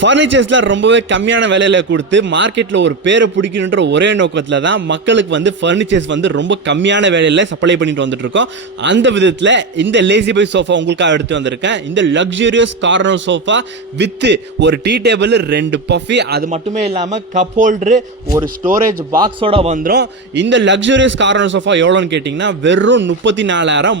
ஃபர்னிச்சர்ஸ்ல ரொம்பவே கம்மியான விலையில கொடுத்து மார்க்கெட்ல ஒரு பேரை பிடிக்கணுன்ற ஒரே நோக்கத்துல தான் மக்களுக்கு ஃபர்னிச்சர்ஸ் ரொம்ப கம்மியான விலையில சப்ளை பண்ணிட்டு வந்துட்டு இருக்கோம். அந்த விதத்துல இந்த லேசி பாய் சோஃபா உங்களுக்காக எடுத்து வந்திருக்கேன். இந்த லக்ஸூரியஸ் கார்னர் சோஃபா வித் ஒரு டீ டேபிள், 2 பஃபி, அது மட்டுமே இல்லாம கப் ஹோல்டர், ஒரு ஸ்டோரேஜ் பாக்ஸோட வந்துடும். இந்த லக்ஸூரியஸ் கார்னர் சோஃபா எவ்வளோன்னு கேட்டிங்கன்னா வெறும் 34,000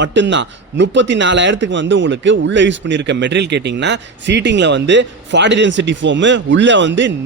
மட்டும்தான். 34,000க்கு உங்களுக்கு உள்ள யூஸ் பண்ணியிருக்க மெட்டீரியல் கேட்டிங்கன்னா சீட்டிங்ல 40 டென்சிட்டி ஃபோமு, உள்ள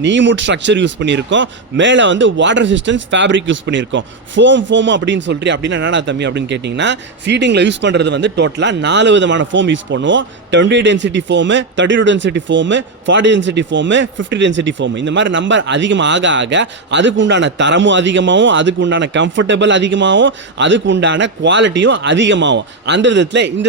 நீமுட் ஸ்ட்ரக்சர் யூஸ் பண்ணியிருக்கோம், மேலே வாட்டர் ரெசிஸ்டன்ஸ் ஃபேப்ரிக் யூஸ் பண்ணியிருக்கோம். ஃபோம் அப்படின்னு சொல்றீ அப்படின்னா என்னடா தம்பி அப்படின்னு கேட்டிங்கன்னா சீட்டிங்கில் யூஸ் பண்ணுறது டோட்டலாக 4 விதமான ஃபோம் யூஸ் பண்ணுவோம். 20 density foam, 32 density foam, 40 density foam, 50 density foam. இந்த மாதிரி நம்பர் அதிகமாக ஆக அதுக்கு உண்டான தரமும் அதிகமாகவும், அதுக்கு உண்டான கம்ஃபர்டபுள் அதிகமாகவும், அதுக்கு உண்டான குவாலிட்டியும் அதிகமாகும். அந்த விதத்தில் இந்த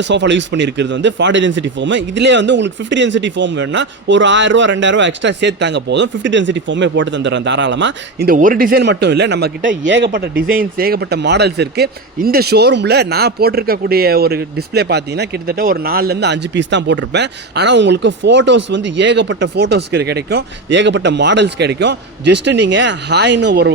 சோஃபாவில் யூஸ் பண்ணியிருக்கிறது 40 டென்சிட்டி ஃபோமு. இதுலேயே உங்களுக்கு 50 டென்சிட்டி ஃபோம் வேணும்னா ஒரு 1000 2,000 எக்ஸ்ட்ரா சேர்த்தாங்க போதும். 50 டென்சிட்டி ஃபோமே போட்டு தந்துடுறேன் தாராளமா. இந்த ஒரு டிசைன் மட்டும் இல்லை, நம்ம கிட்ட ஏகப்பட்ட டிசைன்ஸ், ஏகப்பட்ட மாடல்ஸ் இருக்கு. இந்த ஷோரூம்ல நான் போட்டிருக்கக்கூடிய ஒரு டிஸ்பிளே பார்த்தீங்கன்னா கிட்டத்தட்ட ஒரு 4-5 பீஸ் தான் போட்டிருப்பேன். ஆனால் உங்களுக்கு ஃபோட்டோஸ் ஏகப்பட்ட ஃபோட்டோஸ் கிடைக்கும், ஏகப்பட்ட மாடல்ஸ் கிடைக்கும். ஜஸ்ட் நீங்க ஹாய்னு ஒரு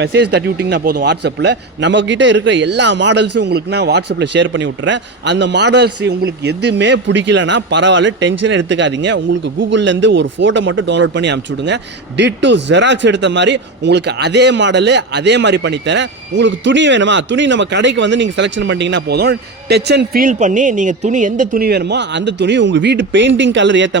மெசேஜ் தட்டி விட்டீங்கன்னா போதும் வாட்ஸ்அப்பில். நம்ம கிட்ட இருக்கிற எல்லா மாடல்ஸும் உங்களுக்கு நான் வாட்ஸ்அப்பில் ஷேர் பண்ணி விட்டுறேன். அந்த மாடல்ஸ் உங்களுக்கு எதுவுமே பிடிக்கலன்னா பரவாயில்ல, டென்ஷன் எடுத்துக்காதீங்க. உங்களுக்கு கூகுள்லேருந்து ஒரு ஃபோட்டோ மட்டும் டவுன்லோட் பண்ணி அனுப்பிச்சு விடுங்க. டிட்டோ ஜெராக்ஸ் எடுத்த மாதிரி உங்களுக்கு அதே மாடலு அதே மாதிரி பண்ணித்தரேன். உங்களுக்கு துணி வேணுமா, துணி நம்ம கடைக்கு நீங்கள் செலெக்ஷன் பண்ணிட்டீங்கன்னா போதும். டச் அண்ட் ஃபீல் பண்ணி நீங்கள் துணி எந்த துணி வேணுமோ அந்த துணி உங்கள் வீட்டு பெயிண்டிங் கலர் ஏற்ற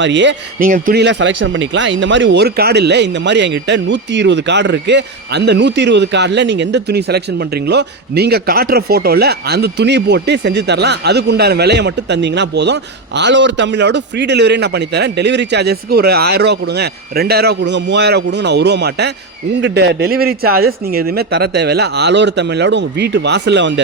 மாதிரியே நீங்கள் துணியெல்லாம் செலெக்ஷன் பண்ணிக்கலாம். இந்த மாதிரி ஒரு கார்டு இல்லை, இந்த மாதிரி என்கிட்ட 120 கார்டு இருக்குது. அந்த 120 கார்டில் நீங்கள் எந்த துணி செலெக்ஷன் பண்ணுறீங்களோ நீங்கள் காட்டுற ஃபோட்டோவில் அந்த துணியை போட்டு செஞ்சு தரலாம். அதுக்கு உண்டான விலையை மட்டும் தந்தீங்கன்னா போதும். All over Tamil Nadu free delivery நான் பண்ணித்தரேன். டெலிவரி சார்ஜஸ்க்கு ஒரு 1000 ரூபா கொடுங்க, 2000 கொடுங்க, 3000 கொடுங்க, நான் உருவ மாட்டேன். உங்கள்கிட்ட டெலிவரி சார்ஜஸ் நீங்கள் எதுவுமே தர தேவையில்லை. ஆல் ஓவர் தமிழ்நாடு உங்கள் வீட்டு வாசலில்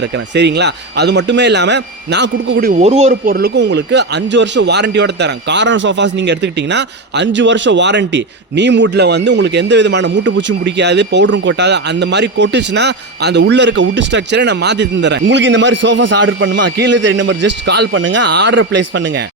இருக்கிறேன், சரிங்களா? அது மட்டுமே இல்லாமல் நான் கொடுக்கக்கூடிய ஒரு பொருளுக்கும் உங்களுக்கு 5 வருஷம் வாரண்டியோட தரேன். கார்னர் சோஃபாஸ் நீங்கள் எடுத்துக்கிட்டிங்கன்னா 5 வருஷம் வாரண்டி. நீ மூட்டில் உங்களுக்கு எந்த விதமான மூட்டு பூச்சும் பிடிக்காது, பவுடரும் கொட்டாது. அந்த மாதிரி கொட்டுச்சுன்னா அந்த உள்ள இருக்க வுட் ஸ்ட்ரக்சரை நான் மாற்றி தந்துடுறேன். உங்களுக்கு இந்த மாதிரி சோஃபாஸ் ஆர்டர் பண்ணுமா, கீழே நம்பர் ஜஸ்ட் கால் பண்ணுங்க, ஆர்டர் பிளேஸ் பண்ணுங்க.